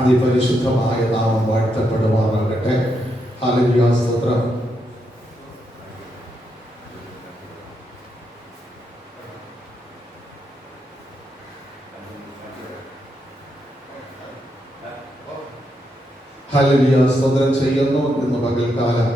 അതിപരിശുദ്ധമായ നാമം വാഴ്ത്തപ്പെടുമാറാകട്ടെ. ഹല്ലേലൂയ, സ്തോത്രം. ഹല്ലേലൂയ, സ്തോത്രം ചെയ്യുന്നു. ഇന്ന് പകൽക്കാലം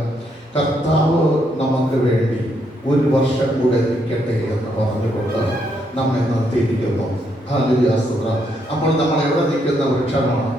കർത്താവ് നമുക്ക് വേണ്ടി ഒരു വർഷം കൂടെ നിൽക്കട്ടെ എന്ന് പറഞ്ഞുകൊണ്ട് നമ്മെ നിർത്തിയിരിക്കുന്നു. ഹല്ലേലൂയ, സ്തോത്രം. അപ്പോൾ നമ്മൾ എവിടെ നിൽക്കുന്ന വൃക്ഷമാണ്?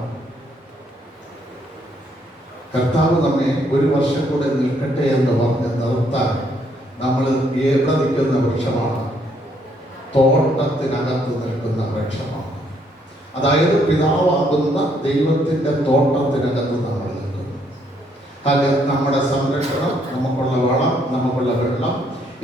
കർത്താവ് നമ്മെ ഒരു വർഷം കൂടെ നിൽക്കട്ടെ എന്ന് പറഞ്ഞ് നിർത്താൻ നമ്മൾ എവിടെ നിൽക്കുന്ന വൃക്ഷമാണ്? തോട്ടത്തിനകത്ത് നിൽക്കുന്ന വൃക്ഷമാണ്. അതായത് പിതാവാകുന്ന ദൈവത്തിൻ്റെ തോട്ടത്തിനകത്ത് നമ്മൾ നിൽക്കുന്നു. അത് നമ്മുടെ സംരക്ഷണം, നമുക്കുള്ള വളം, നമുക്കുള്ള വെള്ളം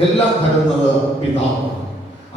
എല്ലാം തരുന്നത് പിതാവാണ്.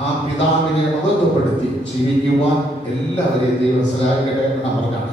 ആ പിതാവിനെ മഹത്വപ്പെടുത്തി ജീവിക്കുവാൻ എല്ലാവരെയും ദൈവം സഹായിക്കട്ടെ എന്ന് പറഞ്ഞാണ്.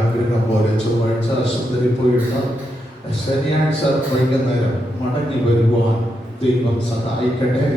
ആഗ്രഹം പോലെ ചൊവ്വാഴ്ച ആശുപത്രിയിൽ പോയിട്ട് ശനിയാഴ്ച വൈകുന്നേരം മടങ്ങി വരുവാൻ ദൈവം സഹായിക്കട്ടെ.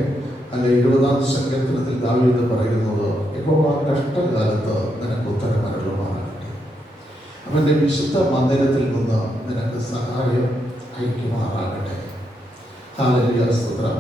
അല്ലെ 20-ാം സങ്കീർത്തനത്തിൽ ദാവീദ് പറയുന്നത്, യഹോവ കഷ്ടകാലത്ത് നിനക്ക് ഉത്തരം അരുളുമാറാകട്ടെ. അവൻ്റെ വിശുദ്ധ മന്ദിരത്തിൽ നിന്ന് നിനക്ക് സഹായം അയക്കുമാറാകട്ടെ. ഹല്ലേലൂയ, സ്തോത്രം.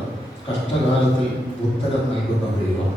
കഷ്ടകാലത്തിൽ ഉത്തരം നൽകുന്ന ദൈവം,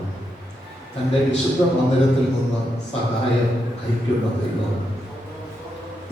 തൻ്റെ വിശുദ്ധ മന്ദിരത്തിൽ നിന്ന് സഹായം അയക്കുന്ന ദൈവം,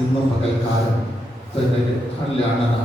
ഇന്ന് പകൽക്കാലം തന്നെ കല്യാണന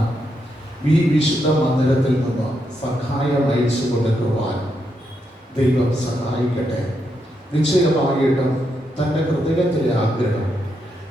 ഈ വിശുദ്ധ മന്ദിരത്തിൽ നിന്ന് സഹായം അയച്ചു കൊടുക്കുവാൻ ദൈവം സഹായിക്കട്ടെ. നിശ്ചയമായിട്ടും തൻ്റെ ഹൃദയത്തിലെ ആഗ്രഹം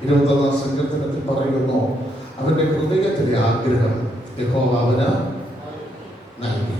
21-ാം സങ്കീർത്തനത്തിൽ പറയുന്നു, അവൻ്റെ ഹൃദയത്തിലെ ആഗ്രഹം യഹോവ അവന് നൽകി.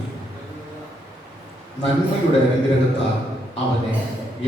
നന്മയുടെ അനുഗ്രഹത്താൽ അവനെ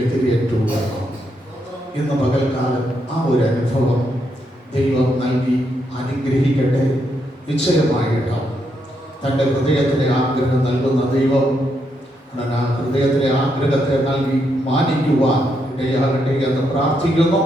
എതിരേറ്റു. ഇന്ന് പകൽക്കാലം ആ ഒരു അനുഭവം ദൈവം നൽകി അനുഗ്രഹിക്കട്ടെ. നിശ്ചയമായിട്ടും തൻ്റെ ഹൃദയത്തിലെ ആഗ്രഹം നൽകുന്ന ദൈവം ആ ഹൃദയത്തിലെ ആഗ്രഹത്തെ നൽകി മാനിക്കുവാൻ ഇടയാകട്ടെ എന്ന് പ്രാർത്ഥിക്കുന്നു.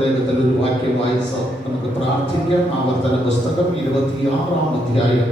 ലേഖനത്തിൽ ഒരു വാക്യം വായിച്ച് നമുക്ക് പ്രാർത്ഥിക്കാം. ആവർത്തന പുസ്തകം 26-ാം അധ്യായം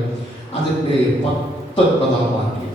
അതിൻ്റെ 19-ാം വാക്യം.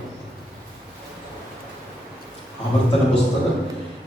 ആവർത്തന പുസ്തകം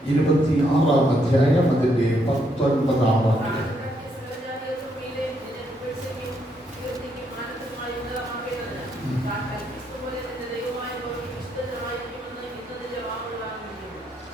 26-ാം അധ്യായം അതിൻ്റെ 19-ാം വാക്യം.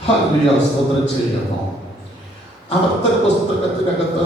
ഹല്ലേലൂയ, സ്തോത്രം ചെയ്യുന്നു. ആവർത്തന പുസ്തകത്തിനകത്ത്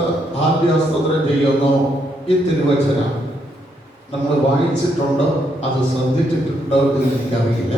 സ്തോത്രം ചെയ്യുന്നു. ഈ തിരുവചനം നമ്മൾ വായിച്ചിട്ടുണ്ട്, അത് ശ്രദ്ധിച്ചിട്ടുണ്ടോ എന്ന് എനിക്കറിയില്ല.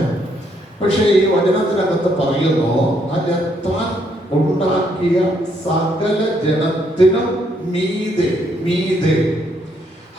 പക്ഷേ ഈ വചനത്തിനകത്ത് പറയുന്നു, അല്ല, താൻ ഉണ്ടാക്കിയ സകല ജനത്തിനും മീതെ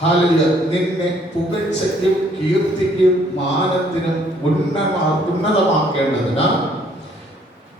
ഹല്ലേലൂയ നിന്നെ പുകഴ്ചയ്ക്കും കീർത്തിക്കും മാനത്തിനും ഉന്നതമാക്കേണ്ടതിന്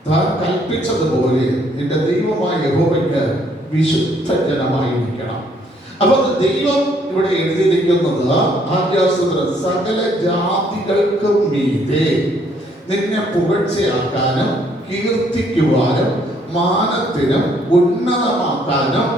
താൻ കൽപ്പിച്ചതുപോലെ നിന്റെ ദൈവമായ യഹോവയ്ക്ക് വിശുദ്ധ ജനമായിരിക്കണം. അപ്പൊ ദൈവം ഇവിടെ എഴുതിയിരിക്കുന്നത്, സകല ജാതികൾക്കും മീതെ നിന്നെ പുകഴ്ചയാക്കാനും കീർത്തിക്കുവാനും മാനത്തിനും ഉന്നതമാക്കാനും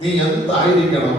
നീ എന്തായിരിക്കണം?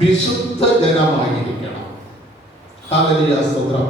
വിശുദ്ധ ജനമായിരിക്കണം. ഹല്ലേലൂയ, സ്തോത്രം.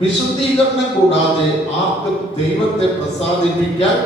വിശുദ്ധീകരണം കൂടാതെ ആർക്കും ദൈവത്തെ പ്രസാദിപ്പിക്കാൻ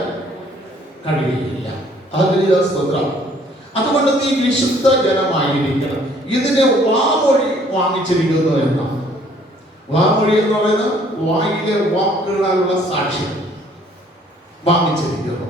കഴിയില്ല. ഹല്ലേലൂയ, സ്തോത്രം. അതുകൊണ്ട് നീ വിശുദ്ധ ജനമായിരിക്കണം. ഇതിനെ വാമൊഴി വാങ്ങിച്ചിരിക്കുന്നു എന്നാണ്. വാമൊഴി എന്ന് പറയുന്നത് വായിലെ വാക്കുകളാലുള്ള സാക്ഷ്യം വാങ്ങിച്ചിരിക്കുന്നു.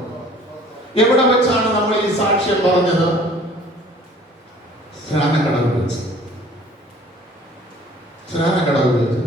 എവിടെ വെച്ചാണ് നമ്മൾ ഈ സാക്ഷ്യം പറഞ്ഞത്? സ്നാനക്കടവിൽ വെച്ച്.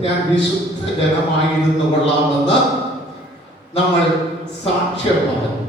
ഞാൻ വിശുദ്ധ ജനമായിരുന്നു കൊള്ളാമെന്ന് നമ്മൾ സാക്ഷ്യം പറഞ്ഞു.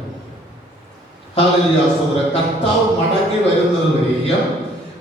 ഹല്ലേലൂയ, സ്തോത്രം. കർത്താവ് മടങ്ങി വരുന്നത് വരെയും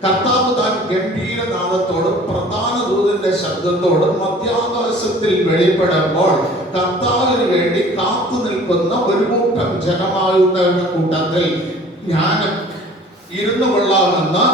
കർത്താവ് താൻ ഗംഭീരനാദത്തോടും പ്രധാന ദൂതന്റെ ശബ്ദത്തോടും മധ്യാകാശത്തിൽ വെളിപ്പെടുമ്പോൾ കർത്താവിന് വേണ്ടി കാത്തു നിൽക്കുന്ന ഒരു കൂട്ടം ജനമാകുന്നവരുടെ കൂട്ടത്തിൽ ഞാൻ ഇരുന്നു കൊള്ളാമെന്ന്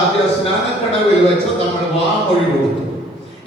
ആദ്യ സ്നാനക്കടവിൽ വെച്ച് നമ്മൾ വാമൊഴി കൊടുത്തു.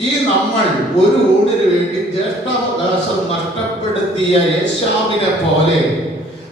ഈ നമ്മൾ ഒരു ഊണിന് വേണ്ടി ജ്യേഷ്ഠാവകാശം നഷ്ടപ്പെടുത്തിയ യേശാവിനെ പോലെ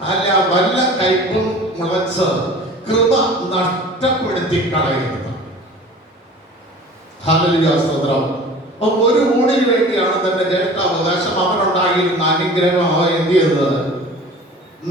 അല്ല, വല്ല കയ്പും മുളച്ച് കൃപ നഷ്ടപ്പെടുത്തി കളയുന്നത്. ഹല്ലേലൂയ, സ്തോത്രം. അപ്പൊ ഒരു ഊണിന് വേണ്ടിയാണ് തന്റെ ജ്യേഷ്ഠാവകാശം അവനുണ്ടായിരുന്ന അനുഗ്രഹം എന്ത് ചെയ്തത്?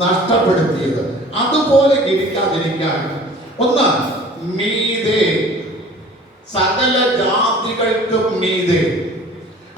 നഷ്ടപ്പെടുത്തിയത്. അതുപോലെ ഇരിക്കാതിരിക്കാൻ ഒന്ന്, മീതെ, സകല ജാതികൾക്കും മീതെ.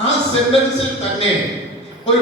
ആ സെന്റൻസിൽ തന്നെ ഒരു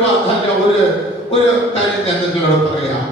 കാര്യം ഞാൻ നിങ്ങളോട് പറയാം.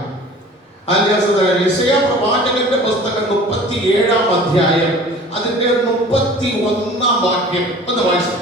യെശയ്യാ പ്രവാചകന്റെ പുസ്തകം 37-ാം അധ്യായം അതിന്റെ 31-ാം വാക്യം ഒന്ന് വായിച്ചു.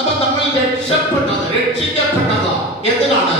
അപ്പൊ നമ്മൾ രക്ഷിക്കപ്പെട്ടത് എന്തിനാണ്?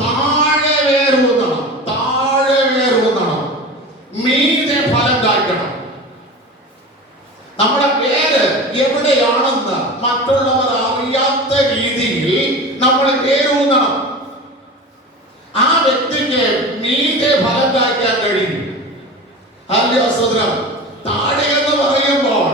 താഴെ വേരൂന്നണം, താഴെ വേരൂന്നണം, മീതെ ഫലം കായ്ക്കണം. നമ്മുടെ പേര് എവിടെയാണെന്ന് മറ്റുള്ളവർ അറിയാത്ത രീതിയിൽ നമ്മൾ വേരൂന്നണം. ആ വ്യക്തിക്ക് മീതെ ഫലം കായ്ക്കാൻ കഴിയും. താഴെ എന്ന് പറയുമ്പോൾ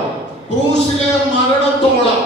ക്രൂശിലെ മരണത്തോളം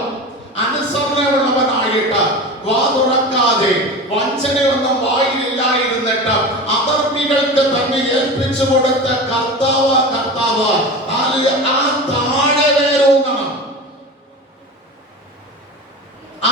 അനുസരണമുള്ളവനായിട്ട് വാ തുറക്കാതെ വഞ്ചനയൊന്നും വായിലില്ലായിരുന്നിട്ട് അധർമ്മികൾക്ക് തന്നെ ഏൽപ്പിച്ചു കൊടുത്ത കർത്താവ് ആ താഴെ വേരൂന്നണം,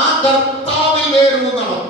ആ കർത്താവിൽ വേരൂന്നണം.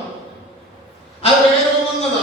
അത് വേരൂന്നുന്നത്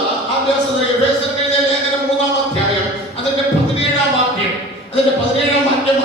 ലേഖനം 3-ാം അധ്യായം അതിന്റെ 17-ാം വാക്യം, അതിന്റെ 17-ാം വാക്യം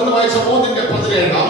ഒന്ന് വായിച്ച 3-ന്റെ 17.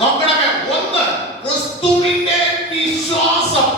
നോക്കണമേ, ഒന്ന് ക്രിസ്തുവിന്റെ വിശ്വാസം,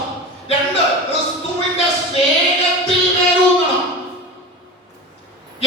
രണ്ട് ക്രിസ്തുവിന്റെ സ്നേഹത്തിൽ വേരൂന്നണം.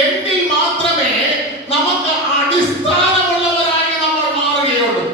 എങ്കിൽ മാത്രമേ നമുക്ക് അടിസ്ഥാനമുള്ളവരായി നമ്മൾ മാറുകയുള്ളൂ.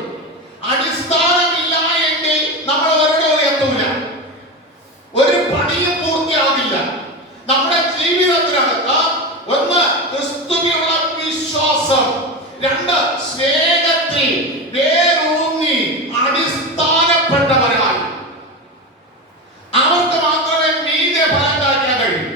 അടിസ്ഥാനമില്ല എങ്കിൽ നമ്മൾ ഒരിടവും എത്തൂല, ഒരു പണിയും പൂർത്തിയാകില്ല. നമ്മുടെ ജീവിതത്തിനകത്ത് ഒന്ന് ക്രിസ്തുവിനുള്ള വിശ്വാസം, രണ്ട് സ്നേഹത്തിൽ വേരൂന്നി അടിസ്ഥാനപ്പെട്ടവരായി അവർക്ക് മാത്രമേ മീതെ ഫലം കായ്ക്കാൻ കഴിയൂ.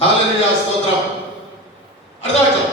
ഹല്ലേലൂയ, സ്തോത്രം. അടുത്ത വായിച്ചോ.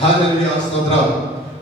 ഹല്ലേലൂയ, സ്തോത്രം.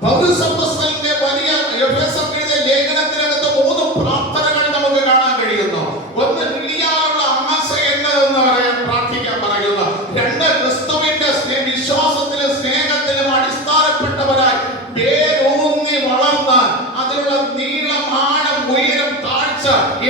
പൗലോസ് അപ്പോസ്തലന്റെ വലിയ എഫേസർക്കെഴുതിയ ലേഖനത്തിനകത്ത് 3 പ്രാർത്ഥനകൾ നമുക്ക് കാണാൻ കഴിയുന്നു. ഒന്ന്, എളിയാനുള്ള ആശ എന്നതെന്ന് പറയാൻ പ്രാർത്ഥിക്കാൻ പറയുന്നു. രണ്ട്, ക്രിസ്തുവിന്റെ വിശ്വാസത്തിലും സ്നേഹത്തിലും അടിസ്ഥാനപ്പെട്ടവരായി വേരൂന്നി വളർന്ന് അതിലുള്ള നീളം, ആഴം, ഉയരം, താഴ്ച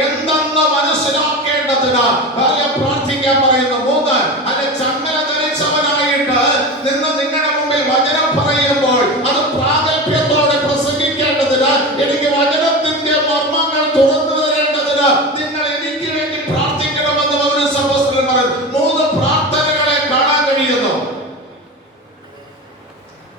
എന്തെന്ന് മനസ്സിലാക്കേണ്ടതിന് പ്രാർത്ഥിക്കാൻ പറയുന്നു. മൂന്ന്, അതിന്റെ ചങ്ങല ധരിച്ചവനായിട്ട് നിന്ന് നിങ്ങളുടെ മുമ്പിൽ വചനം പറയുമ്പോൾ അത് പ്രാഗൽഭ്യത്തോടെ പ്രസംഗിക്കേണ്ടതിന്, എനിക്ക് വചനത്തിന്റെ മർമ്മങ്ങൾ തുറന്നു തരേണ്ടതിന് നിങ്ങൾ എനിക്ക് വേണ്ടി പ്രാർത്ഥിക്കണമെന്ന് പൗലോസ് അപ്പോസ്തലൻ പറയുന്നു. 3 പ്രാർത്ഥനകളെ കാണാൻ കഴിയുന്നു.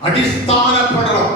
അടിസ്ഥാനപ്പെടണം.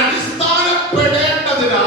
അടിസ്ഥാനപ്പെടേണ്ടതിന്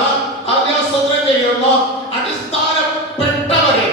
അടിസ്ഥാനപ്പെട്ടവരെ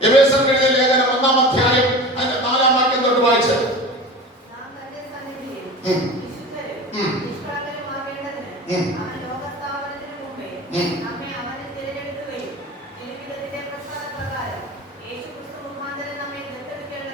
എഫേസർക്കെഴുതിയ ലേഖനം 1-ാം അധ്യായം അതിന്റെ 4-ാം വാക്യം തൊട്ട് വായിച്ചു.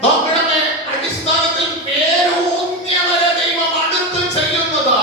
നോക്കണമേ, അടിസ്ഥാനത്തിൽ പേരൂന്നിയവരെ ദൈവം അടുത്ത് ചെയ്യുന്നത്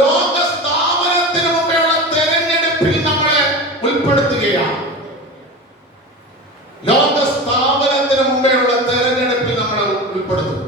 ലോകസ്ഥാപനത്തിന് മുമ്പേയുള്ള തെരഞ്ഞെടുപ്പിൽ നമ്മളെ ഉൾപ്പെടുത്തുകയാണ്. ലോകസ്ഥാപനത്തിന് മുമ്പേയുള്ള തെരഞ്ഞെടുപ്പിൽ നമ്മളെ ഉൾപ്പെടുത്തും.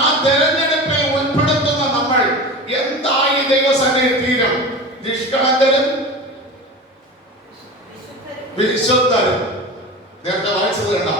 ആ തെരഞ്ഞെടുപ്പിൽ ഉൾപ്പെടുത്തുന്ന നമ്മൾ എന്തായി ദൈവസന്നിധിയിൽ തീരും? നിഷ്കളങ്കരും വിശുദ്ധരും. നേരത്തെ വായിച്ചത് കണ്ട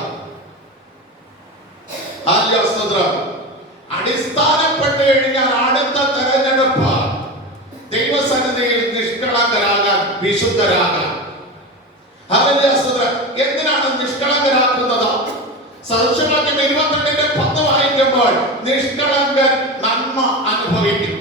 അടിസ്ഥാനപ്പെട്ട് കഴിഞ്ഞാൽ അടുത്ത തെരഞ്ഞെടുപ്പ് ദൈവസന്നിധിയിൽ നിഷ്കളങ്കരാകാൻ, വിശുദ്ധരാകാൻ. എന്തിനാണ് നിഷ്കളങ്കരാക്കുന്നത്? സദൃശവാക്യം 22-ന്റെ 10 വായിക്കുമ്പോൾ നിഷ്കളങ്കൻ നന്മ അനുഭവിക്കും.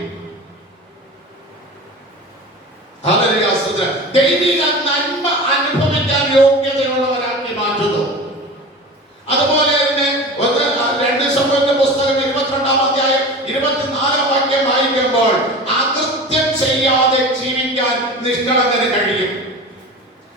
ദൈവിക നന്മ അനുഭവിക്കാൻ യോഗ്യതയുള്ളവരാക്കി മാറ്റുന്നു. അതുപോലെ തന്നെ 2 ശമൂവേലിന്റെ പുസ്തകം 22-ാം അധ്യായം 24-ാം വാക്യം വായിക്കുമ്പോൾ പറയുമ്പോൾ അകൃത്യം ചെയ്യാതെ ജീവിക്കാൻ നിഷ്കളങ്കന് കഴിയും.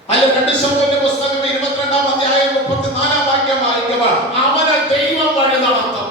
അല്ല, 2 ശമൂവേലിന്റെ പുസ്തകം 22-ാം അധ്യായം 34-ാം വാക്യം വായിക്കുമ്പോൾ അവനെ ദൈവം വഴി നടത്തും.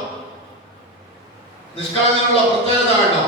നിഷ്കളങ്കനുള്ള പ്രത്യേകത കേട്ടോ,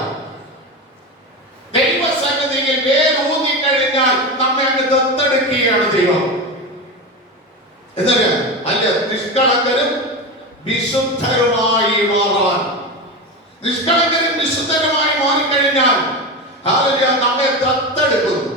ദൈവസന്നിധിയിൽ വേരൂന്നി കഴിഞ്ഞാൽ നമ്മെ അങ്ങ് ദത്തെടുക്കുകയാണ് ദൈവം. എന്നറിയാം, അല്ല, നിഷ്കളങ്കരും വിശുദ്ധരുമായി മാറാൻ, നിഷ്കളങ്കരും വിശുദ്ധരുമായി മാറിക്കഴിഞ്ഞാൽ നമ്മെ ദത്തെടുക്കുന്നു.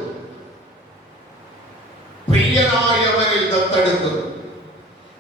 പ്രിയനായവനിൽ ദത്തെടുക്കുന്നു.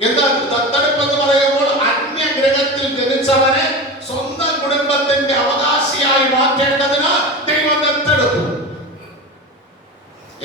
എന്താ ദത്തെടുപ്പ് എന്ന് പറയുമ്പോൾ? അന്യഗ്രഹത്തിൽ ജനിച്ചവനെ സ്വന്തം കുടുംബത്തിന്റെ അവകാശിയായി മാറ്റേണ്ടതിന് ദൈവം ദത്തെടുക്കും.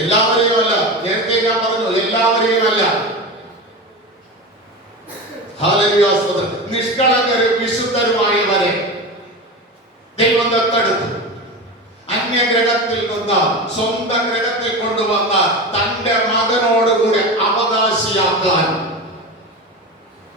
എല്ലാവരെയും അല്ല, നേരത്തെ ഞാൻ പറഞ്ഞു, എല്ലാവരെയും അല്ല. നിഷ്കളങ്കരും വിശുദ്ധരുമായവരെ ദൈവം ദത്തെടുത്തു. അന്യഗ്രഹത്തിൽ നിന്ന് സ്വന്തം ഗ്രഹത്തിൽ കൊണ്ടുവന്ന തന്റെ മകനോടുകൂടി അവകാശിയാക്കാൻ,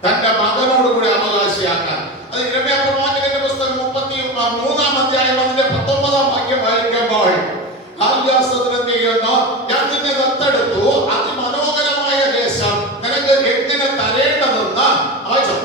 തന്റെ മകനോടുകൂടി അവകാശിയാക്കാൻ. അത് യിരെമ്യാ പ്രവാചകന്റെ പുസ്തകം 33-ാം അധ്യായം അതിന്റെ 19-ാം വാക്യം വായിക്കുമ്പോൾ ഞാൻ നിന്നെ ദത്തെടുത്തു, അതിമനോഹരമായ ദേശം നിനക്ക് എങ്ങനെ തരേണ്ടതെന്ന് വായിച്ചു.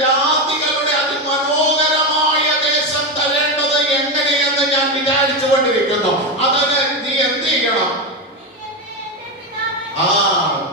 ജാതികളുടെ അതിമനോഹരമായ ദേശം തരേണ്ടത് എങ്ങനെയെന്ന് ഞാൻ വിചാരിച്ചുകൊണ്ടിരിക്കുന്നു. അതിന് നീ എന്ത് ചെയ്യണം?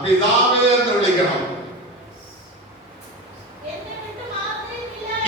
പിതാവേ എന്ന് വിളിക്കണം.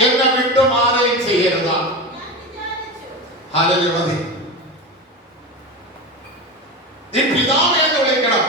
എന്നെ വിട്ടു മാറുകയും ചെയ്യരുത്. ഹല്ലേലൂയ. മതി, നീ പിതാവേ എന്ന് വിളിക്കണം.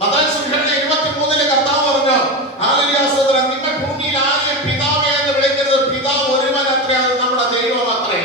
മത്തായി സുവിശേഷം 23-ൽ കർത്താവ് പറഞ്ഞു, ഹല്ലേലൂയ സഹോദരൻ, നിങ്ങൾ ഭൂമിയിൽ ആരെയും പിതാവേ എന്ന് വിളിക്കരുത്. പിതാവ് ഒരുവൻ അത്രേ, അത് നമ്മുടെ ദൈവം അത്രേ.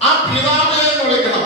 ആ പിതാവേ എന്ന് വിളിക്കണം.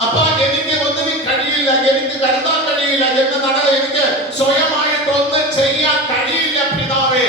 അപ്പൊ എനിക്ക് ഒന്നിനും കഴിയില്ല, എനിക്ക് കരുതാൻ കഴിയില്ല, എന്റെ നട എനിക്ക് സ്വയമായിട്ടൊന്നും ചെയ്യാൻ കഴിയില്ല പിതാവേ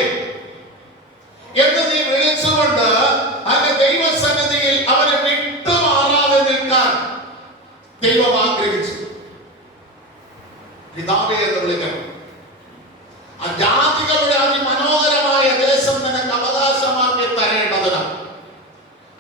എന്ന് നീ വിളിച്ചുകൊണ്ട് അവന്റെ ദൈവസന്നിധിയിൽ അവനെ വിട്ടുമാറാതെ നിൽക്കാൻ ദൈവം ആഗ്രഹിച്ചു. പിതാവേ എന്ന് വിളിക്കണം. ആ ജാതികളുടെ അതിമനോഹരമായ ദേശം നിനക്ക് അവകാശമാക്കി തരേണ്ടതിന്.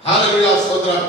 ഹല്ലേലൂയ സ്തോത്രം.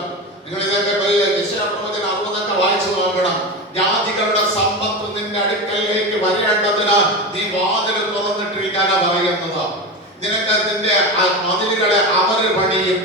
നിങ്ങൾ ഇതൊക്കെ യെശയ്യാപ്രവചനം 60 വായിച്ചു നോക്കണം. ജാതികളുടെ സമ്പത്ത് നിന്റെ അടുക്കലേക്ക് വരേണ്ടതിന് നീ വാതിൽ തുറന്നിട്ടിരിക്കാനാ പറയുന്നത്. നിനക്ക് നിന്റെ മതിലുകളെ അവര് പണിയും,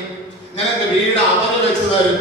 നിനക്ക് വീട് അവര് വെച്ച് തരും.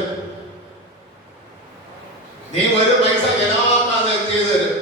നീ ഒരു പൈസ ചെലവാക്കാതെ ചെയ്തു തരും,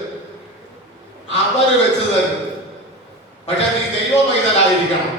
അവര് വെച്ച് തരും. പക്ഷെ നീ ദൈവ പൈതലായിരിക്കണം,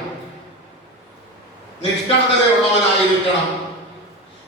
നിഷ്കളങ്കതയുള്ളവനായിരിക്കണം,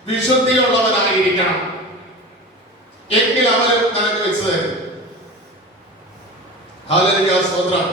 വിശുദ്ധിയുള്ളവനായിരിക്കണം. എങ്കിൽ അവര് നിനക്ക് വെച്ച് തരും. ഹല്ലേലൂയ സ്തോത്രം.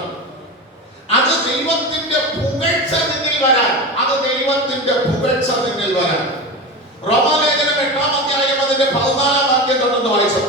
അത് ദൈവത്തിന്റെ പുകഴ്ച നിന്നിൽ വരാൻ, അത് ദൈവത്തിന്റെ പുകഴ്ച നിന്നിൽ വരാൻ. റോമാലേഖനം 8-ാം അധ്യായം അതിന്റെ 14-ാം വാക്യം തൊട്ടൊന്ന് വായിച്ചു.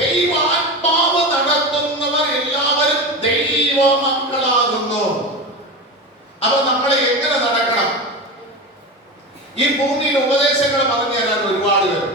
ദൈവാത്മാവ് നടത്തുന്നവർ എല്ലാവരും ദൈവ മക്കളാകുന്നു. അപ്പൊ നമ്മൾ എങ്ങനെ നടക്കണം? ഈ ഭൂമിയിൽ ഉപദേശങ്ങൾ പറഞ്ഞു തരാൻ ഒരുപാട് പേര്,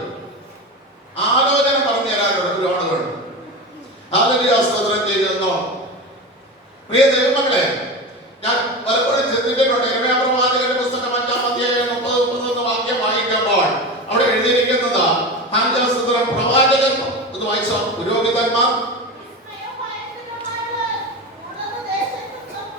ആലോചന പറഞ്ഞു തരാൻ ഒരുപാട് പേര്. ഹല്ലേലൂയ സ്തോത്രം ചെയ്യുന്നു. പ്രിയ ദൈവമക്കളെ, ഞാൻ പലപ്പോഴും ചിന്തിച്ചിട്ടുണ്ട്. യിരെമ്യാ പ്രവാചകന്റെ പുസ്തകം 5-ാം അധ്യായം 30-31 വാക്യം വായിക്കുമ്പോൾ അവിടെ എഴുതിയിരിക്കുന്നത് പ്രവാചകൻ എന്ന് വായിച്ചോ, പുരോഹിതന്മാർ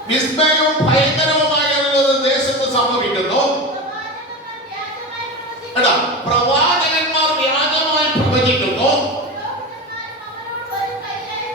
വിസ്മയവും ഭയങ്കരവുമായുള്ളത് ദേശത്ത് സംഭവിക്കുന്നു. പ്രവാചകന്മാർ വ്യാജമായി പ്രവചിക്കുന്നു,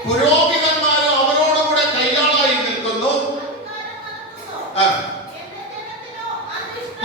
പുരോഹിതന്മാരും അവരോടുകൂടെ കൈയാളായി നിൽക്കുന്നു.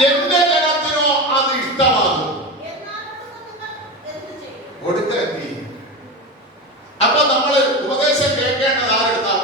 എന്റെ ജനത്തിനോ അത് ഇഷ്ടമാകും. അപ്പൊ നമ്മള് ഉപദേശം കേൾക്കേണ്ടത് ആരെടുത്താ?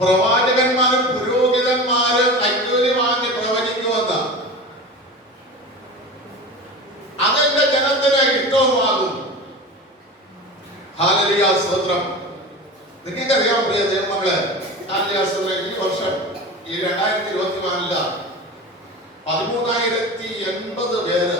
പ്രവാചകന്മാരും പുരോഹിതന്മാരും കൈക്കൂലി വാങ്ങി പ്രവചിക്കുമെന്ന്. അതെന്റെ ജനത്തിന് വ്യക്തിത്വമാകും. ഹല്ലേലൂയ, സ്തോത്രം. നിങ്ങൾക്കറിയാം പ്രിയ ദൈവമക്കളെ, ഹല്ലേലൂയ, സ്തോത്രം. ഈ വർഷം ഈ 2024 13,080 പേര്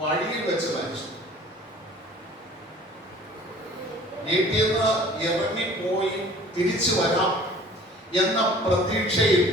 വഴിയിൽ വെച്ച് മരിച്ചു. വീട്ടിൽ നിന്ന് ഇറങ്ങിപ്പോയി തിരിച്ചു വരാം എന്ന പ്രതീക്ഷയിൽ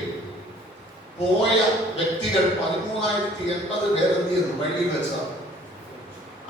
പോയ വ്യക്തികൾ 13,080 പേര് എന്ത് ചെയ്തു? വഴിയിൽ വെച്ച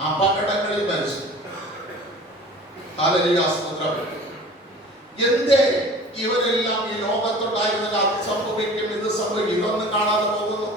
അപകടങ്ങളിൽ മരിച്ചു. ഹല്ലേലൂയ, സ്തോത്രം. എന്തേ ഇവരെല്ലാം ഈ ലോകത്തുണ്ടായിരുന്നത് അത് സംഭവിക്കും, ഇത് സംഭവിക്കും, ഇതൊന്നും കാണാതെ പോകുന്നു?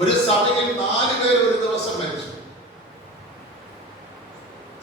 ഒരു സഭയിൽ 4 പേര് ഒരു ദിവസം മരിച്ചു.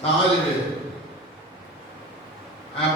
4 പേര്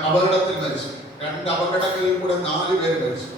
അപകടത്തിൽ മരിച്ചു. 2 അപകടങ്ങളിൽ കൂടെ 4 പേര് മരിച്ചു.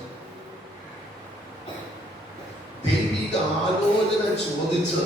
ദൈവിക ആലോചന ചോദിച്ച്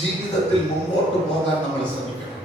ജീവിതത്തിൽ മുമ്പോട്ട് പോകാൻ നമ്മൾ ശ്രമിക്കണം.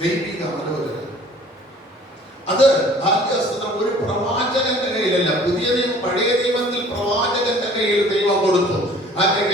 ദൈവിക ആലോചന അത് ഒരു പ്രവാചകന്റെ കയ്യിലല്ല. പുതിയ നിയമം പഴയ നിയമത്തിൽ പ്രവാചകന്റെ കയ്യിൽ ദൈവം കൊടുത്തു.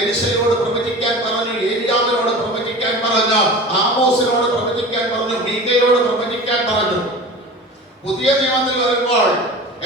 എലീശയോട് പ്രവചിക്കാൻ പറഞ്ഞു, ഏലിയാവിനോട് പ്രവചിക്കാൻ പറഞ്ഞു, ആമോസിനോട് പ്രവചിക്കാൻ പറഞ്ഞു, മീഖയോട് പ്രവചിക്കാൻ പറഞ്ഞു. പുതിയ നിയമത്തിൽ വരുമ്പോൾ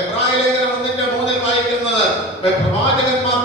എബ്രായ ലേഖനം 1:3 വായിക്കുന്നത് പ്രവാചകന്മാർ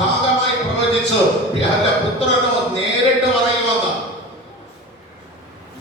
ഭാഗമായി പ്രവചിച്ചു. പുത്രനോ നേരിട്ട് പറയുമെന്ന്,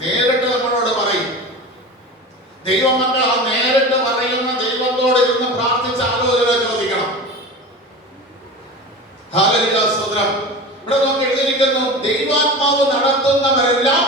നേരിട്ട് നമ്മളോട് പറയും. ദൈവമക്കൾ ആ നേരിട്ട് പറയുന്ന ദൈവത്തോട് ഇരുന്ന് പ്രാർത്ഥിച്ച് ആലോചന ചോദിക്കണം. ഹല്ലേലൂയ, സ്തോത്രം. ഇവിടെ നമുക്ക് എഴുതിയിരിക്കുന്നു, ദൈവാത്മാവ് നടത്തുന്നവരെല്ലാം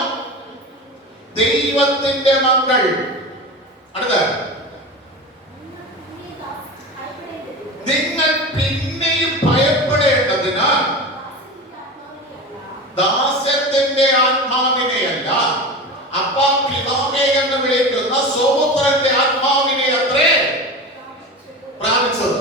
ദൈവത്തിന്റെ മക്കൾ. അടുത്ത, നിങ്ങൾ പിന്നെയും ഭയപ്പെടേണ്ടതിന് ദാസ്യത്തിന്റെ ആത്മാവിനെയല്ല, അപ്പാ പിതാവേ എന്ന് വിളിക്കുന്ന സ്വപുത്രന്റെ ആത്മാവിനെ അത്രേ പ്രാപിച്ചത്.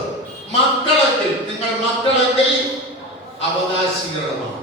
മക്കളെങ്കിൽ, നിങ്ങൾ മക്കളെങ്കിൽ അവകാശികളുമാണ്.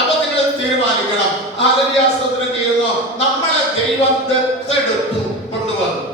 അപ്പൊ നിങ്ങൾ തീരുമാനിക്കണം. ആലര്യാസ്ത്രം ചെയ്യുന്നു, നമ്മളെ ദൈവം ദത്തെടുത്തു കൊണ്ടുവന്നു.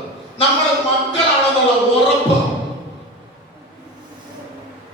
നമ്മൾ മക്കളാണെന്നുള്ള ഉറപ്പ്.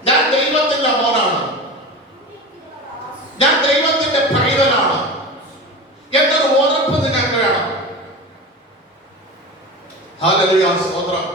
ഞാൻ ദൈവത്തിന്റെ മോനാണ്, ഞാൻ ദൈവത്തിന്റെ പൈതലാണ് എന്നൊരു ഉറപ്പ് നിങ്ങൾക്ക് വേണം. ഹല്ലേലൂയ, സ്തോത്രം.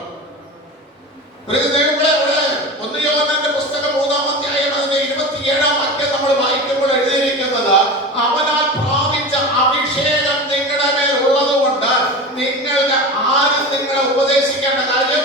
ഒന്ന് യോഹന്നാന്റെ പുസ്തകം 3-ാം അധ്യായം 27-ാം വാക്യം നമ്മൾ വായിക്കുമ്പോൾ എഴുതിയിരിക്കുന്നത്, അവനാൽ പ്രാപിച്ച അഭിഷേകം നിങ്ങളുടെ മേൽ ഉള്ളത് കൊണ്ട് നിങ്ങൾക്ക് ആരും നിങ്ങളെ ഉപദേശിക്കേണ്ട കാര്യം.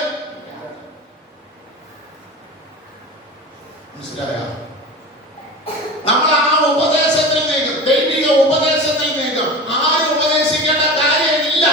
മനസ്സിലായ? നമ്മൾ ആ ഉപദേശത്തിൽ നീങ്ങും, ദൈവിക ഉപദേശത്തിൽ നീങ്ങും. ആരും ഉപദേശിക്കേണ്ട കാര്യമില്ല.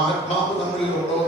ആത്മാവ് നമ്മളിൽ ഉണ്ടോ,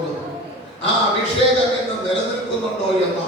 ആ അഭിഷേകം ഇന്ന് നിലനിൽക്കുന്നുണ്ടോ എന്ന്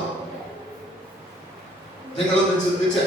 നിങ്ങളൊന്ന് ചിന്തിച്ച്.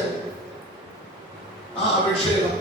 ആ അഭിഷേകം,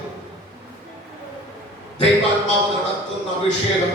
ദൈവാത്മാവ് നടത്തുന്ന അഭിഷേകം,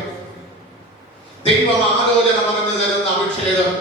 ദൈവം ആലോചന പറഞ്ഞു തരുന്ന അഭിഷേകം.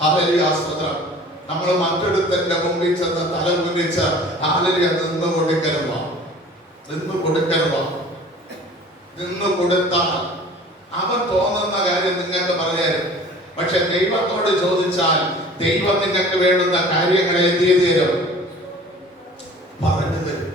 ഹല്ലേലൂയ, സ്തോത്രം. നമ്മൾ മറ്റൊരുത്തന്റെ മുമ്പിൽ ചെന്ന് തല കുനിച്ച് ഹല്ലേലൂയ നിന്ന് കൊടുക്കരുത്. നിന്ന് കൊടുത്താൽ അവൻ തോന്നുന്ന കാര്യം നിങ്ങൾക്ക് പറഞ്ഞുതരും. പക്ഷെ ദൈവത്തോട് ചോദിച്ചാൽ ദൈവം നിങ്ങൾക്ക് വേണ്ടുന്ന കാര്യങ്ങളെ എന്ത് ചെയ്തു തരും? പറഞ്ഞു തരും.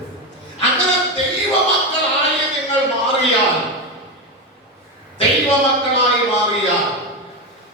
അങ്ങനെ ദൈവമക്കളായി നിങ്ങൾ മാറിയാൽ, ദൈവമക്കളായി മാറിയാൽ,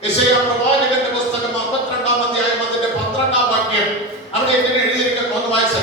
യെശയ്യാ പ്രവാചകന്റെ പുസ്തകം 52-ാം അധ്യായം 12-ാം വാക്യം അവിടെ എങ്ങനെ എഴുതിയിരിക്കുന്നു ഒന്ന് വായിച്ചു.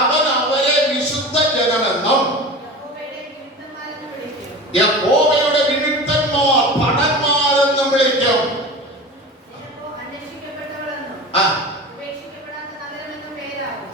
അവൻ അവരെ വിശുദ്ധ ജനമെന്നും യഹോവയുടെ വിമുക്തന്മാർ ഭടന്മാരെന്നും വിളിക്കും.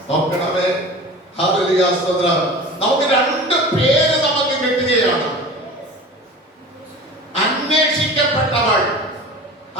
നോക്കണമേ, ഹല്ലേലൂയ, സ്തോത്രം. നമുക്ക് 2 പേര് നമുക്ക് കിട്ടുകയാണ്. അന്വേഷിക്കപ്പെട്ടവൾ,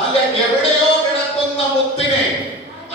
അല്ലെ, എവിടെയോ കിടക്കുന്ന മുത്തിനെ,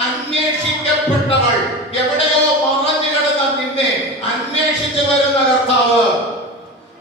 അന്വേഷിക്കപ്പെട്ടവൾ, എവിടെയോ മറഞ്ഞു കിടന്ന നിന്നെ അന്വേഷിച്ചു വരുന്ന കർത്താവ്.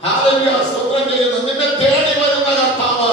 ഹല്ലേലൂയ, സ്തോത്രം ചെയ്യുന്നു. നിന്നെ തേടി വരുന്ന കർത്താവ്.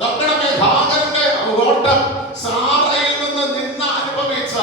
നോക്കണമേ, ഹാഗറിന്റെ ഓട്ടം സാറയിൽ നിന്ന് നിന്ന് അനുഭവിച്ച,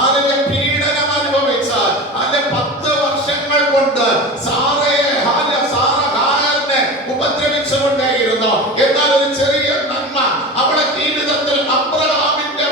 അതിന്റെ പീഡനം അനുഭവിച്ച, അതിന്റെ 10 വർഷങ്ങൾ കൊണ്ട് സാറയെ ഹാഗറിനെ ഉപദ്രവിച്ച വർദ്ധിച്ചുകൊണ്ടേയിരുന്നു. എന്നാൽ ഒരു ചെറിയ നന്മ അവളെ ജീവിതത്തിൽ അബ്രഹാമിന്റെ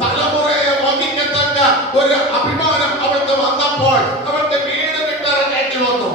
തലമുറയെ വഹിക്കത്തക്ക ഒരു അഭിമാനം അവൾക്ക് വന്നപ്പോൾ അവൾക്ക് വീട് വിട്ടിറങ്ങേണ്ടി വന്നു.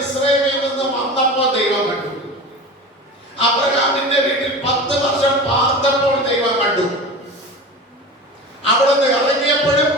ഇസ്രായേലിൽ നിന്ന് വന്നപ്പോൾ ദൈവം കണ്ടു. അബ്രഹാമിന്റെ വീട്ടിൽ 10 വർഷം പാർത്തപ്പോൾ ദൈവം കണ്ടു. അവിടെ നിന്ന് ഇറങ്ങിയപ്പോഴും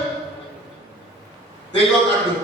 ദൈവം കണ്ടു.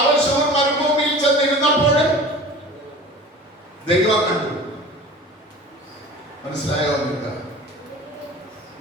അവൻ ശൂർ മരുഭൂമിയിൽ ചെന്നിരുന്നപ്പോഴും ദൈവം കണ്ടു. മനസ്സിലായോ നിങ്ങൾക്ക്?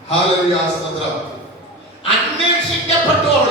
ഹല്ലേലൂയ സ്തോത്രം. അന്വേഷിക്കപ്പെട്ടപ്പോൾ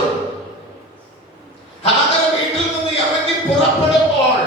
ഹാഗർ വീട്ടിൽ നിന്ന് ഇറങ്ങി പുറപ്പെടുമ്പോൾ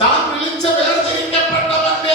താൻ വിളിച്ച വേർതിരിക്കപ്പെട്ടവന്റെ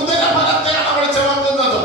ഉദരഫലത്തെയാണ് അവൾ ചുമക്കുന്നത്.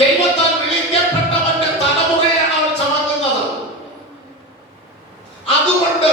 ദൈവത്താൽ വിളിക്കപ്പെട്ടവന്റെ തലമുറയാണ് അവൾ ചുമക്കുന്നത്. അതുകൊണ്ട്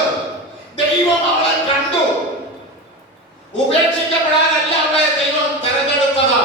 ദൈവം അവളെ കണ്ടു. ഉപേക്ഷിക്കപ്പെടാനല്ല അവളെ ദൈവം തെരഞ്ഞെടുത്തത്,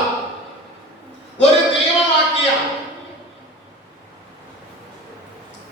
ഒരു നിയമമാക്കിയ.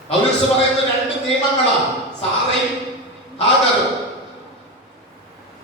പൗലോസ് പറയുന്ന 2 നിയമങ്ങളാണ്. സാറയും ഹാഗറും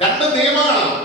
2 നിയമങ്ങളാണ്.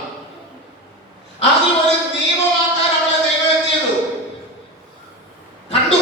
അതിൽ ഒരു നിയമമാക്കാൻ അവളെ ദൈവം എന്ത് ചെയ്തു? കണ്ടു.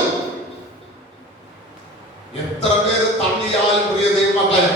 എത്ര പേര് തള്ളിയാലും പ്രിയ ദൈവമക്കളെ,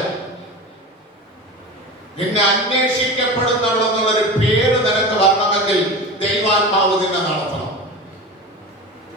നിന്നെ അന്വേഷിക്കപ്പെടുന്നുള്ളൊരു പേര് നിനക്ക് വരണമെങ്കിൽ ദൈവാത്മാവ് നിന്നെ നടത്തണം.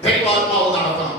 ദൈവാത്മാവ് നടത്തണം.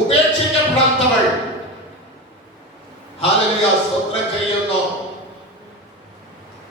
ഉപേക്ഷിക്കപ്പെടാത്തവൾ ഹല്ലേലൂയ സ്തോത്രം ചെയ്യുന്നു.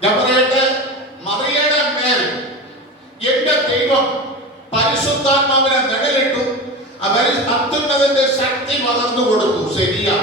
ഞാൻ പറയട്ടെ, മറിയയുടെ മേൽ എന്റെ ദൈവം പരിശുദ്ധാത്മാവിനെ നിഴലിട്ടു. അത്യുന്നതന്റെ ശക്തി പകർന്നു കൊടുത്തു. ശരിയാ.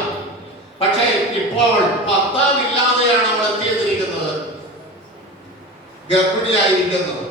പക്ഷേ ഇപ്പോൾ ഭർത്താവില്ലാതെയാണ് അവൾ എത്തിയിരിക്കുന്നത്, ഗർഭിണിയായിരിക്കുന്നത്.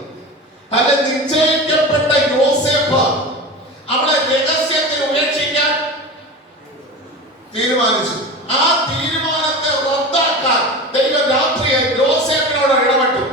അല്ല, നിശ്ചയിക്കപ്പെട്ട യോസേഫ് അവളെ രഹസ്യത്തിൽ ഉപേക്ഷിക്കാൻ തീരുമാനിച്ചു. ആ തീരുമാനത്തെ റദ്ദാക്കാൻ ദൈവം രാത്രിയെ യോസേഫിനോട് ഇടപെട്ടു.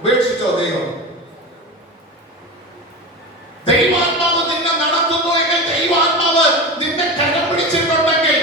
ഉപേക്ഷിച്ചോ ദൈവം? ദൈവാത്മാവ് നിന്നെ നടത്തുന്നു എങ്കിൽ, ദൈവാത്മാവ് നിന്നെ കരം പിടിച്ചിട്ടുണ്ടെങ്കിൽ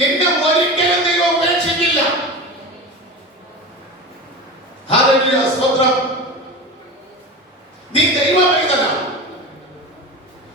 നിന്നെ ഒരിക്കലും ദൈവം ഉപേക്ഷിക്കില്ല. ഹല്ലേലൂയ സ്തോത്രം. നീ ദൈവമൈതലാണ്.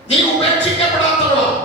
നീ ഉപേക്ഷിക്കപ്പെടാത്തവളാണ്.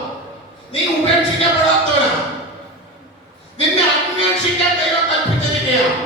നീ ഉപേക്ഷിക്കപ്പെടാത്തവനാണ്. നിന്നെ അന്വേഷിക്കാൻ ദൈവം കൽപ്പിച്ചിരിക്കുകയാണ്.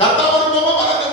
കർത്താവ് പറഞ്ഞു,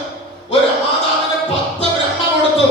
ഒരു മാതാവിന് 10 ബ്രഹ്മ കൊടുത്തു,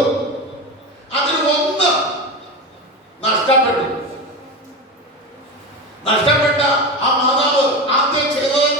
അതിൽ 1 നഷ്ടപ്പെട്ടു. നഷ്ടപ്പെട്ട ആ മാതാവ് ആദ്യം ചെയ്തത്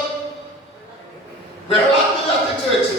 വെള്ളത്തിൽ കത്തിച്ചു വെച്ചു.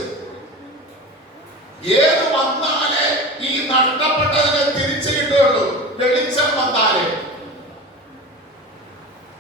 ഏത് വന്നാലേ ഈ നഷ്ടപ്പെട്ടതിനെ തിരിച്ചു കിട്ടുകയുള്ളൂ? വെളിച്ചം വന്നാലേ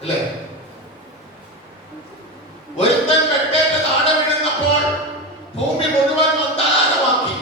അല്ലേ? ഒരുത്തൻ വെട്ടേറ്റ് താഴെ വീഴുന്നപ്പോൾ ഭൂമി മുഴുവൻ അന്ധകാരമാക്കി.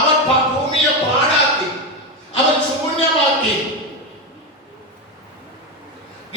അവൻ ഭൂമിയെ പാഴാക്കി, അവൻ ശൂന്യമാക്കി.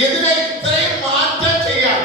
ഇതിനെ ഇത്രയും മാറ്റം ചെയ്യാൻ,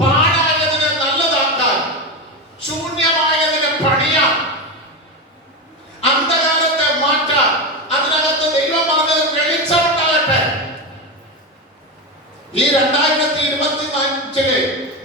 പാഴായതിനെ നല്ലതാക്കാൻ, ശൂന്യമായതിനെ പണിയാൻ, അന്ധകാരത്തെ മാറ്റാൻ, അതിനകത്ത് ദൈവം പറഞ്ഞത് വെളിച്ചമുണ്ടാകട്ടെ. ഈ 2025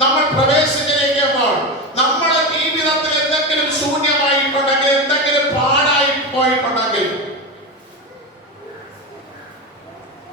നമ്മൾ പ്രവേശിച്ചിരിക്കുമ്പോൾ നമ്മുടെ ജീവിതത്തിൽ എന്തെങ്കിലും ശൂന്യമായിട്ടുണ്ടെങ്കിൽ, എന്തെങ്കിലും പാഴായി പോയിട്ടുണ്ടെങ്കിൽ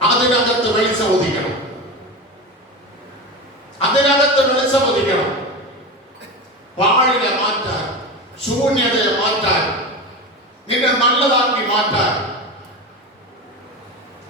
അതിനകത്ത് വെളിച്ചം ഉദിക്കണം. അതിനകത്ത് വെളിച്ചം ഉദിക്കണം. പാഴിനെ മാറ്റാൻ, ശൂന്യതയെ മാറ്റാൻ, നിന്നെ നല്ലതാക്കി മാറ്റാൻ.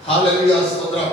ഹല്ലേലൂയ സ്തോത്രം.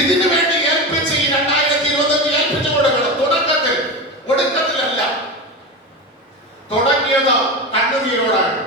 ഇതിനു വേണ്ടി ഏൽപ്പിച്ച് ഈ 2025 ഏൽപ്പിച്ചു കൊടുക്കണം. ഒടുക്കത്തിലല്ല. തുടങ്ങിയത് കണ്ണുനീരോടാണ്.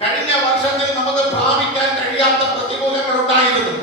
കഴിഞ്ഞ വർഷത്തിൽ നമുക്ക് പ്രാപിക്കാൻ കഴിയാത്ത പ്രതികൂലങ്ങൾ ഉണ്ടായിരുന്നു.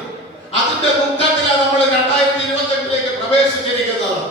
അതിന്റെ ദുഃഖത്തിലാണ് നമ്മൾ 2025 പ്രവേശിച്ചിരിക്കുന്നത്.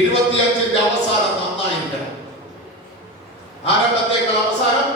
25 അവസാനം നന്നായിരിക്കണം. ആരംഭത്തേക്കാൾ അവസാനം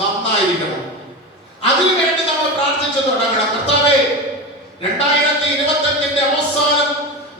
നന്നായിരിക്കണം. അതിനുവേണ്ടി നമ്മൾ പ്രാർത്ഥിച്ചു തുടങ്ങണം. കർത്താവേ, 2025 അവസാനം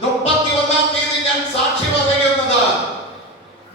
31-ാം തീയതി ഞാൻ സാക്ഷി പറയുന്നത്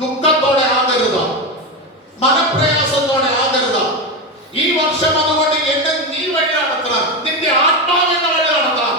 ദുഃഖത്തോടെ ആകരുത്, മനപ്രയാസത്തോടെ ആകരുത്. ഈ വർഷം അതുകൊണ്ട് എന്നെ നീ വഴി നടത്തണം, നിന്റെ ആത്മാവെന്ന വഴി നടത്തണം.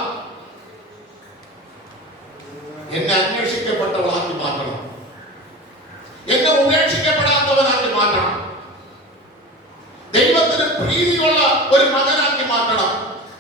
എന്നെ അന്വേഷിക്കപ്പെട്ടവളാക്കി മാറ്റണം, എന്നെ ഉപേക്ഷിക്കപ്പെടാത്തവനാക്കി മാറ്റണം, ദൈവത്തിന് പ്രീതിയുള്ള ഒരു മകനാക്കി മാറ്റണം,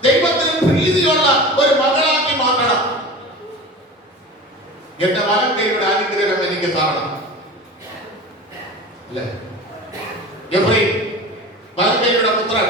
ദൈവത്തിന് പ്രീതിയുള്ള ഒരു മകളാക്കി മാറ്റണം. എന്റെ വലം കൈയുടെ അനുഗ്രഹം എനിക്ക് തരണം. അല്ലേ? എഫ്രൈം വലം കൈയുടെ പുത്രൻ,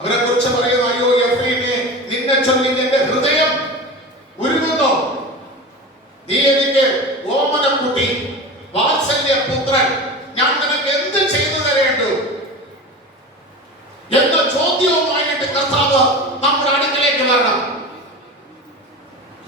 അവരെ കുറിച്ച് പറയുന്നു, അയ്യോ എഫ്രൈമേ, നിന്നെ ചൊല്ലി എന്റെ ഹൃദയം ഉരുകുന്നു. നീ എനിക്ക് ഓമനക്കുട്ടി, വാത്സല്യ പുത്രൻ, ഞാൻ നിനക്ക് എന്ത് ചെയ്തു തരേണ്ടു എന്ന ചോദ്യവുമായിട്ട് കർത്താവ് നമ്മുടെ അടുക്കലേക്ക് വരണം.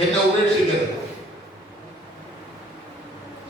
എന്നെ ഉപേക്ഷിക്കരുത്.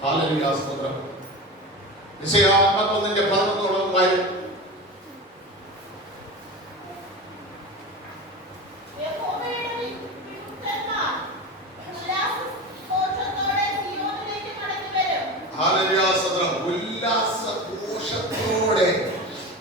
ഹല്ലേലൂയ, സ്തോത്രം. യെശയ്യാ 51:11 വായിക്കും. ഉല്ലാസഘോഷത്തോടെ.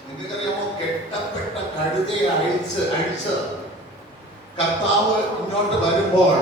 നിങ്ങൾക്കറിയാമോ, കെട്ടപ്പെട്ട കഴുതയെ അഴിച്ച് കർത്താവ് മുന്നോട്ട് വരുമ്പോൾ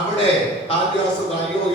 അവിടെ അയ്യോ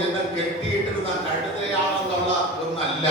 എന്നെ കെട്ടിയിട്ടിരുന്ന കഴുതയാണെന്നുള്ള ഒന്നല്ല.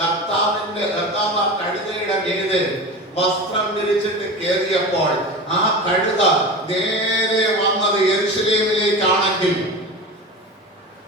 കർത്താവ് കഴുതയുടെ മീതെ വസ്ത്രം വിരിച്ചിട്ട് കയറിയപ്പോൾ ആ കഴുത നേരെ വന്നത് യെരൂശലേമിലേക്കാണെങ്കിൽ,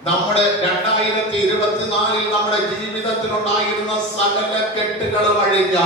നമ്മുടെ 2024 നമ്മുടെ ജീവിതത്തിലുണ്ടായിരുന്ന സകല കെട്ടുകളും അഴിഞ്ഞ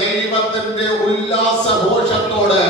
ദൈവത്തിന്റെ ഉല്ലാസഘോഷത്തോട്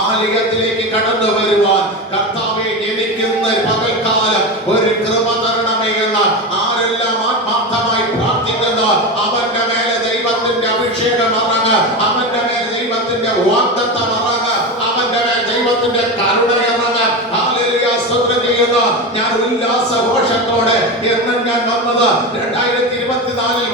ആലയത്തിലേക്ക് കടന്നു വരുവാൻ കർത്താവെ എനിക്കുന്ന പകൽക്കാലം ഒരു കൃപ തരണമേ എന്ന് ആരെല്ലാം ആത്മാർത്ഥമായി പ്രാർത്ഥിക്കുന്നു, അവന്റെ മേലെ ദൈവത്തിന്റെ അഭിഷേകം ഇറങ്ങ്, അവന്റെ മേലെ ദൈവത്തിന്റെ വാഗ്ദത്തം ഇറങ്ങ്, അവന്റെ മേലെ ദൈവത്തിന്റെ കരുണ ഇറങ്ങ്. ഹല്ലേലൂയ, സ്തോത്രം ചെയ്യുന്നു. ഞാൻ ഉല്ലാസഘോഷത്തോടെ എന്ന് ഞാൻ വന്നത് 2024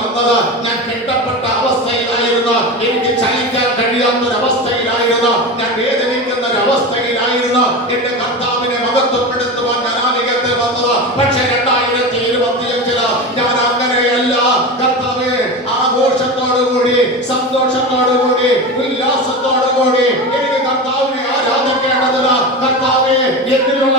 വന്നത് ഞാൻ കെട്ടപ്പെട്ട അവസ്ഥയിലായിരുന്നു, എനിക്ക് ചലിക്കാൻ കഴിയാത്തൊരവസ്ഥയിലായിരുന്നു, ഞാൻ വേദനിക്കുന്ന ഒരു അവസ്ഥയിലായിരുന്നു. എന്റെ കർത്താവിനെ മഹത്വപ്പെടുത്തുവാൻ ഞാൻ ആലയത്തിൽ വന്നത്. പക്ഷേ 2025 ഞാൻ അങ്ങനെയല്ല. കർത്താവേ, ആഘോഷത്തോടുകൂടി, സന്തോഷത്തോടുകൂടി, ഉല്ലാസത്തോടുകൂടി എനിക്ക് കർത്താവിനെ ആരാധിക്കേണ്ടതിന് കർത്താവേ, എന്നിലുള്ള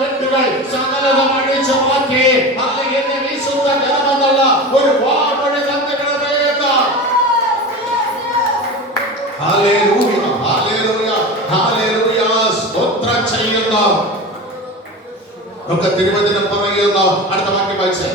കെട്ടുകൾ സകലതും അഴിച്ചു മാറ്റി എന്നെ വിശുദ്ധ ജനമെന്നുള്ള ഒരു വാമൊഴി തന്നിടമേ. ഹല്ലേലൂയ, ഹല്ലേലൂയ, ഹല്ലേലൂയ, സ്തോത്രം ചെയ്യുന്നു. നമുക്ക് തിരുവചനം പറയുന്നു. അടുത്ത വാക്യം വായിച്ചേ.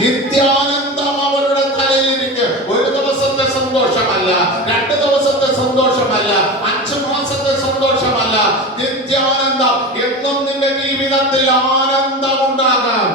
നിത്യാനന്ദം അവരുടെ തലയിലിരിക്കും. ഒരു ദിവസത്തെ സന്തോഷമല്ല, 2 ദിവസത്തെ സന്തോഷമല്ല, 5 മാസത്തെ സന്തോഷമല്ല, നിത്യാനന്ദം. എന്നും നിന്റെ ജീവിതത്തിൽ ആനന്ദം ഉണ്ടാകാം.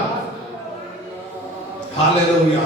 ഹല്ലേലൂയ.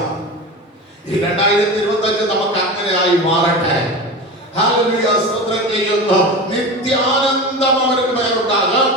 ഈ 2025 നമുക്ക് അങ്ങനെയായി മാറട്ടെ. ഹല്ലേലൂയ, സ്തോത്രം ചെയ്യുന്നു. നിത്യാനന്ദം അവരുടെ മേലുണ്ടാകും.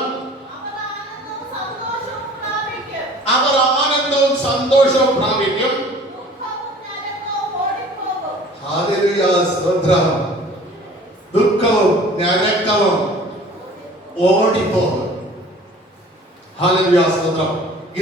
അവർ ആനന്ദവും സന്തോഷവും പ്രാപിക്കും. ഹല്ലേലൂയ, സ്തോത്രം. ദുഃഖവും നരകവും ഓടിപ്പോകും. ഹല്ലേലൂയ, സ്തോത്രം.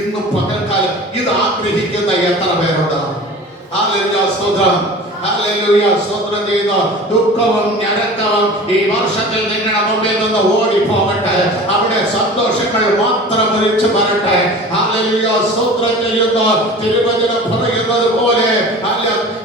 ഇന്ന് പകൽക്കാലം ഇത് ആഗ്രഹിക്കുന്ന എത്ര പേരുണ്ട്? ഹല്ലേലൂയ, സ്തോത്രം. ഹല്ലേലൂയ, സ്തോത്രം ചെയ്യുന്നു. ദുഃഖവും ഞരക്കവും ഈ വർഷത്തിൽ നിങ്ങളുടെ മുമ്പിൽ നിന്ന് ഓടിപ്പോകട്ടെ. അവിടെ സന്തോഷങ്ങൾ മാത്രം ഒലിച്ചു വരട്ടെ. ഹല്ലേലൂയ, സ്തോത്രം ചെയ്യുന്നു. തിരുവചനം പറയുന്നത് പോലെ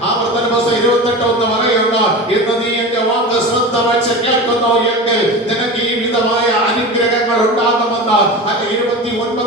ആവർത്തന 28 പറയുന്നു, ഇന്ന് നീ എന്റെ വാക്ക് ശ്രദ്ധ വച്ച് കേൾക്കുന്നു എങ്കിൽ നിനക്ക് ഈ വിധമായ അനുഗ്രഹങ്ങൾ ഉണ്ടാകുമെന്ന്. 28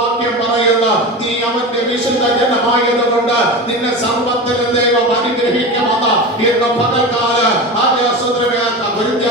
വാക്യം പറയുന്ന, നീ അവന്റെ വിശുദ്ധ ജനമായതുകൊണ്ട് നിന്നെ സർവ്വത്തിലും ദൈവം അനുഗ്രഹിക്കുമെന്ന്. ഇന്ന് പകൽക്കാലം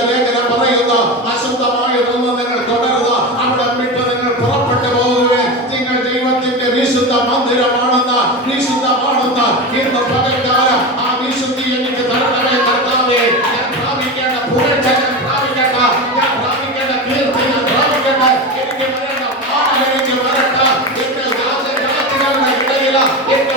ലേഖനം പറയുന്ന അശുദ്ധമായതൊന്നും നിങ്ങൾ തുടരുക, അവിടെ വിട്ട് നിങ്ങൾ പുറപ്പെട്ടു പോകുകയും നിങ്ങൾ ദൈവത്തിന്റെ വിശുദ്ധ മന്ദിരമാണെന്ന്, വിശുദ്ധമാണെന്ന്. ഇന്ന് പകൽക്കാലം ആ വിശുദ്ധി എനിക്ക് തരണമേ കർത്താവേ. ഞാൻ പ്രാപിക്കേണ്ട പുകഴ്ച ഞാൻ പ്രാപിക്കട്ടെ, ഞാൻ പ്രാപിക്കേണ്ട കീർത്തി ഞാൻ പ്രാപിക്കട്ടെ. എനിക്ക് വരേണ്ട മാനം എനിക്ക് വരട്ടെ. എന്റെ ജാതികളുടെ ഇടയിൽ എന്റെ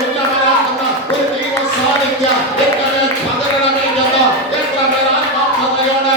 ഉന്നതനാകുന്ന ഒരു ദൈവം സാധിക്കുക എന്റെ മേൽ പകരണമേ എന്ന് എത്ര പേർ ആത്മാർത്ഥതയോടെ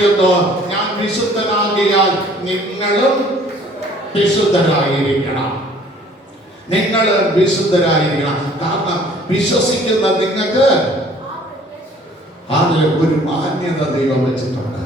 പറയുന്നു, ഞാൻ വിശുദ്ധനാകിയാൽ നിങ്ങളും വിശുദ്ധരായിരിക്കണം. നിങ്ങൾ വിശുദ്ധരായിരിക്കണം. കാരണം വിശ്വസിക്കുന്ന നിങ്ങൾക്ക് അതിൽ ഒരു മാന്യത ദൈവം വെച്ചിട്ടുണ്ട്.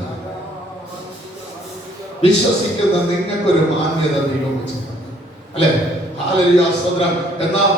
വിശ്വസിക്കുന്ന നിങ്ങൾക്കൊരു മാന്യത ദൈവം വെച്ചിട്ടുണ്ട്, അല്ലെ? ഹല്ലേലൂയ, സ്തോത്രം. എന്നാൽ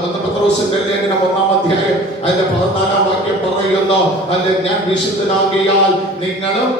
1 പത്രോസിന്റെ ലേഖനം 1-ാം അധ്യായം അതിന്റെ 14-ാം വാക്യം പറയുന്നു, അല്ലെ, ഞാൻ വിശുദ്ധനാകിയാൽ നിങ്ങളും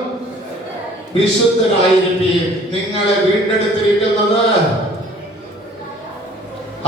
വിശുദ്ധരായിരിക്കും. നിങ്ങളെ വീണ്ടെടുത്തിരിക്കുന്നത്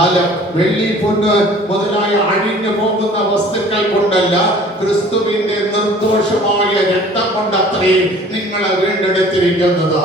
അല്ല വെള്ളി, പൊന്ന് മുതലായ അഴിഞ്ഞു പോകുന്ന വസ്തുക്കൾ കൊണ്ടല്ല, ക്രിസ്തുവിന്റെ നിർദോഷമായ രക്തം കൊണ്ടത്രേ നിങ്ങളെ വീണ്ടെടുത്തിരിക്കുന്നത്.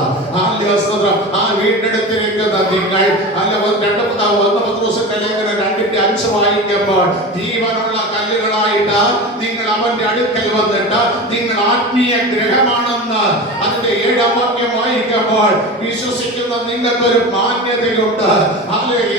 ആ വീണ്ടെടുത്തിരിക്കുന്ന നിങ്ങൾ അല്ല 1 പത്രോസിന്റെ ലേഖനം 2:5 വായിക്കുമ്പോൾ, ജീവനുള്ള കല്ലുകളായിട്ട് നിങ്ങൾ അവന്റെ അടുക്കൽ വന്നിട്ട് നിങ്ങൾ ആത്മീയ ഗ്രഹമാണെന്ന് അതിന്റെ 7-ാം വാക്യം വായിക്കുമ്പോൾ, വിശ്വസിക്കുന്ന നിങ്ങൾക്കൊരു മാന്യതയുണ്ട്.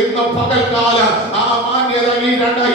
ഇന്ന് പകൽക്കാലം ആ മാന്യത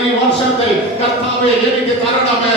ഈ വർഷത്തിൽ കർത്താവേ എനിക്ക് തരണമേ.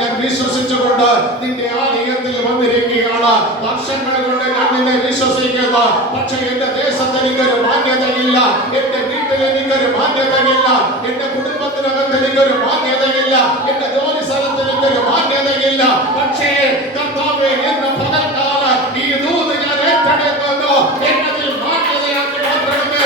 ഞാൻ വിശ്വസിച്ചുകൊണ്ട് നിന്റെ ആലയത്തിൽ വന്നിരിക്കുകയാണ്. വർഷങ്ങൾ കൊണ്ട് ഞാൻ നിന്നെ വിശ്വസിക്കുന്നു. പക്ഷെ എന്റെ ദേശത്ത് എനിക്കൊരു മാന്യതയില്ല, എന്റെ വീട്ടിൽ എനിക്കൊരു മാന്യതയില്ല, എന്റെ കുടുംബത്തിനകത്ത് എനിക്കൊരു മാന്യതയില്ല, എന്റെ ജോലി സ്ഥലത്ത് എനിക്കൊരു മാന്യതയില്ല. പക്ഷേ കർത്താവേ, എന്റെ പകൽക്കാലം ഈ ദൂത് ഞാൻ ഏറ്റെടുക്കുന്നു. എന്നതിൽ മാന്യതയാക്കി മാത്രമേ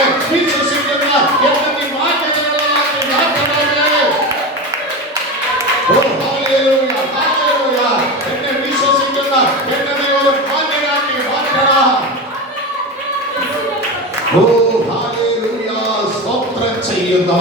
വിശ്വസിക്കുന്ന എന്നതിൽ മാന്യതയാക്കി മാത്രമേ. ഓ ഹല്ലേലൂയ, ഹല്ലേലൂയ. എന്നെ വിശ്വസിക്കുന്ന എന്നതിൽ ഒരു മാന്യതയാക്കി മാറ്റണം. ഓ ഹല്ലേലൂയ, സ്തോത്രം ചെയ്യുന്നു.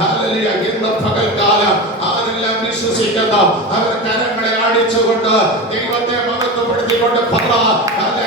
ഹല്ലേലൂയ. ഇന്ന് പകൽക്കാലം ആരെല്ലാം വിശ്വസിക്കുന്നു അവർ കരങ്ങളെ ആടിച്ചുകൊണ്ട് ദൈവത്തെ മഹത്വപ്പെടുത്തിക്കൊണ്ട് പറ,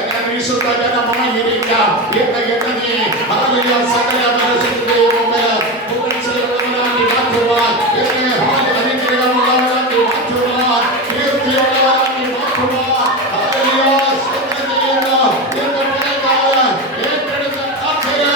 ഞാൻ വിശുദ്ധ ജനമായിരിക്കാം എന്ന് എന്നീ ഹല്ലേലൂയ സകല മനുഷ്യരുടെയും മുമ്പിൽ പുകഴ്ചയുള്ളവനാക്കി മാറ്റുവാൻ, എന്നെ അനുഗ്രഹമുള്ളവനാക്കി മാറ്റുവാൻ, കീർത്തിയുള്ളവനാക്കി മാറ്റുവാൻ ഹല്ലേലൂയ സ്തോത്രം ചെയ്യുന്നു. ഇന്ന് പകൽക്കാലം ഏറ്റെടുത്ത പ്രാർത്ഥന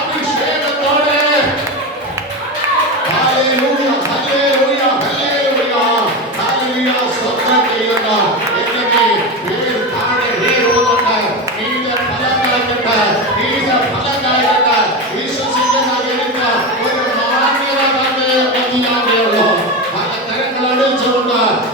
അഭിഷേകത്തോടെ ഹല്ലേലൂയ, ഹല്ലേലൂയ, ഹല്ലേലൂയ, ഹല്ലേലൂയ സ്തോത്രം ചെയ്യുന്നു.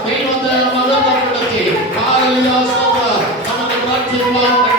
ദൈവത്തെ മഹത്വപ്പെടുത്തി നമുക്ക് പ്രാർത്ഥിക്കുവാൻ